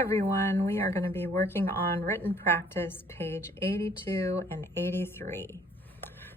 everyone, we are going to be working on written practice page 82 and 83.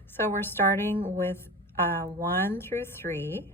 So we're starting with 1 through 3,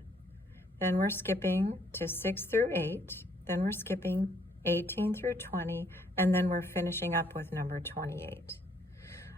then we're skipping to 6 through 8, then we're skipping 18 through 20, and then we're finishing up with number 28.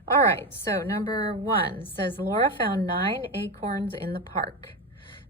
All right, so number 1 says Laura found 9 acorns in the park.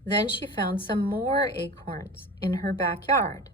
Then she found some more acorns in her backyard.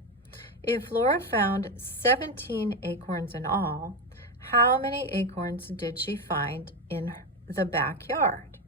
If Laura found 17 acorns in all, how many acorns did she find in the backyard?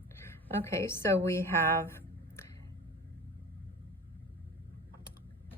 Okay, so we have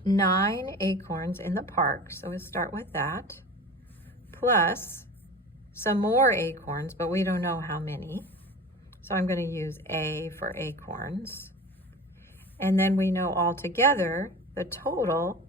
9 acorns in the park, so we'll start with that, plus some more acorns, but we don't know how many. So I'm going to use A for acorns. And then we know altogether the total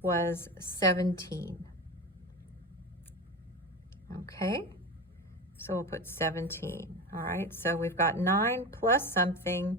was 17. Okay, so we'll put 17. All right, so we've got 9 plus something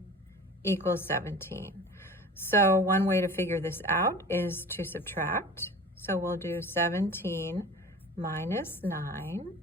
equals 17. So one way to figure this out is to subtract. So we'll do 17 minus 9,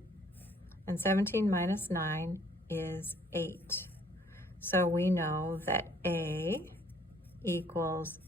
and 17 minus 9 is 8. So we know that A equals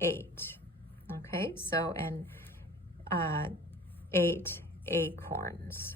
8. Okay, so and 8 acorns.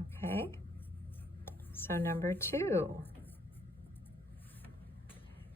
Okay, so number 2.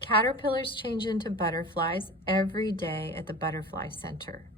Caterpillars change into butterflies every day at the Butterfly Center.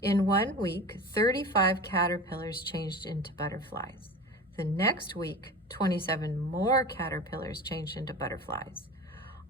In 1 week, 35 caterpillars changed into butterflies. The next week, 27 more caterpillars changed into butterflies.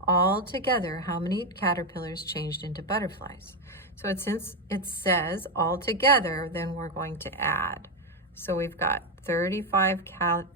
Altogether, how many caterpillars changed into butterflies? So since it says altogether, then we're going to add. So we've got 35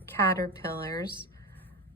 caterpillars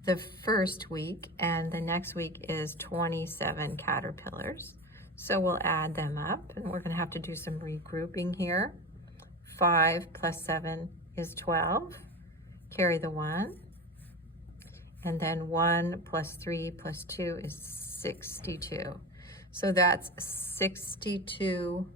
the first week, and the next week is 27 caterpillars. So we'll add them up, and we're going to have to do some regrouping here. 5 plus 7 is 12. Carry the 1. And then 1 plus 3 plus 2 is 62. So that's 62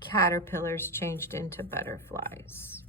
caterpillars changed into butterflies.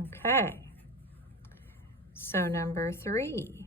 Okay, so number 3.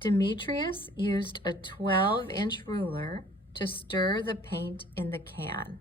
Demetrius used a 12-inch ruler to stir the paint in the can.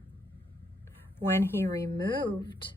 When he removed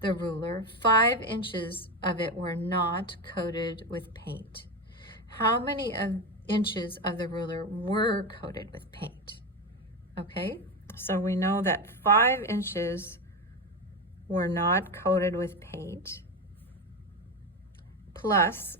the ruler, 5 inches of it were not coated with paint. How many inches of the ruler were coated with paint? Okay, so we know that 5 inches were not coated with paint, plus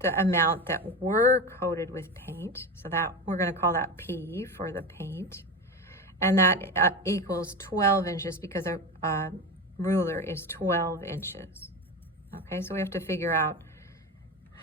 the amount that were coated with paint. So that we're going to call that P for the paint. And that equals 12 inches because a ruler is 12 inches. Okay, so we have to figure out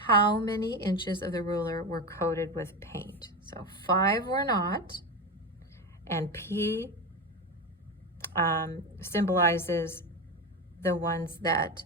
how many inches of the ruler were coated with paint. So 5 were not, and P symbolizes the ones that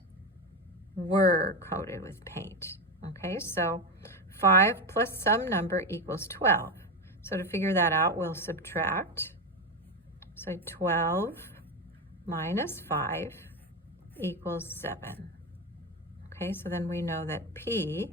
were coated with paint. Okay, so 5 plus some number equals 12. So to figure that out, we'll subtract. So 12 minus 5 equals 7. Okay, so then we know that P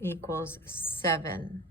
equals 7.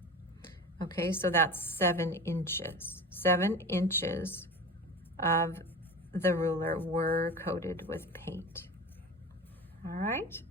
Okay, so that's 7 inches. 7 inches of the ruler were coated with paint. All right.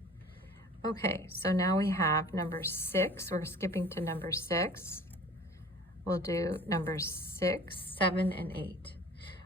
Okay, so now we have number 6. We're skipping to number 6. We'll do number 6, 7, and 8.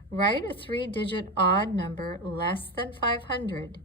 Write a 3-digit odd number less than 500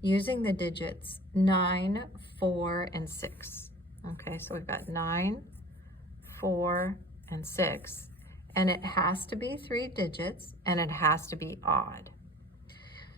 using the digits 9, 4, and 6. Okay, so we've got 9, 4, and 6. And it has to be 3 digits, and it has to be odd.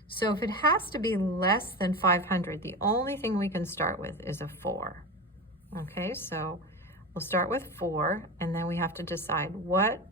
So if it has to be less than 500, the only thing we can start with is a 4. Okay, so we'll start with 4, and then we have to decide what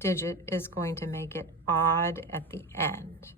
digit is going to make it odd at the end.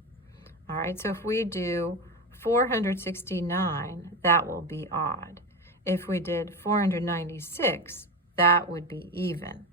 All right, so if we do 469, that will be odd. If we did 496, that would be even.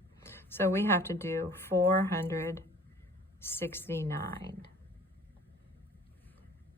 So we have to do 469.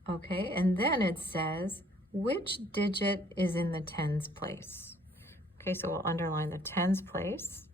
Okay, and then it says, which digit is in the tens place? Okay, so we'll underline the tens place,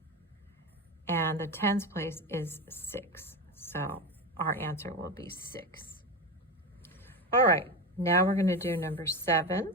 and the tens place is 6. So our answer will be 6. All right, now we're going to do number 7.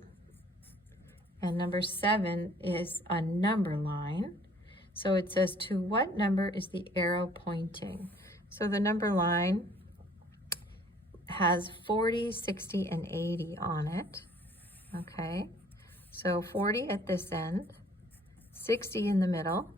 And number 7 is a number line. So it says, to what number is the arrow pointing? So the number line has 40, 60, and 80 on it. Okay, so 40 at this end, 60 in the middle,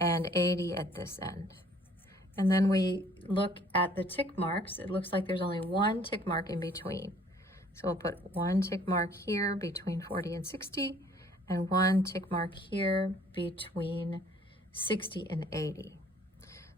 and 80 at this end. And then we look at the tick marks. It looks like there's only one tick mark in between. So we'll put one tick mark here between 40 and 60, and one tick mark here between 60 and 80.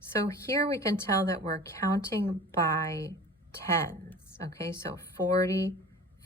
So here we can tell that we're counting by tens. Okay, so 40,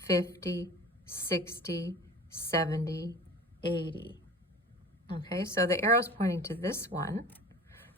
50, 60, 70, 80. Okay, so the arrow's pointing to this one.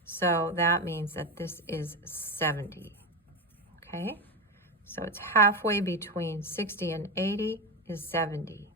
So that means that this is 70. Okay, so it's halfway between 60 and 80 is 70.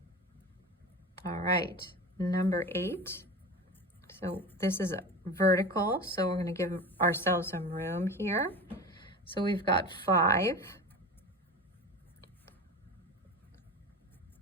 All right, number 8. So this is vertical, so we're going to give ourselves some room here. So we've got 5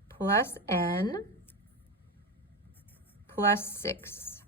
plus n plus 6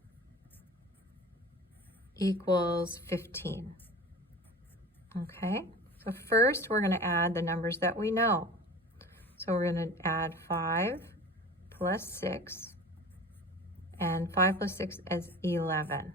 equals 15. Okay, so first we're going to add the numbers that we know. So we're going to add 5 plus 6, and 5 plus 6 is 11.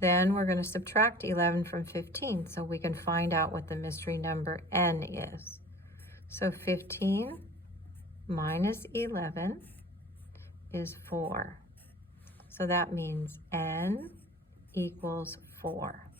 Then we're going to subtract 11 from 15 so we can find out what the mystery number n is. So 15 minus 11 is 4. So that means n equals 4.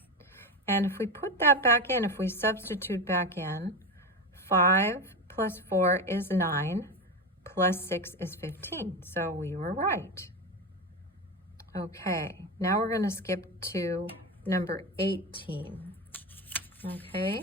And if we put that back in, if we substitute back in, 5 plus 4 is 9, plus 6 is 15. So we were right. Okay, now we're going to skip to number 18. Okay,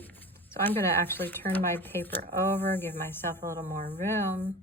so I'm going to actually turn my paper over, give myself a little more room,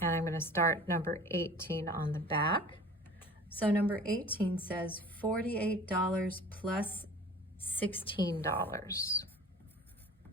and I'm going to start number 18 on the back. So number 18 says $48 plus $16.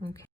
Okay.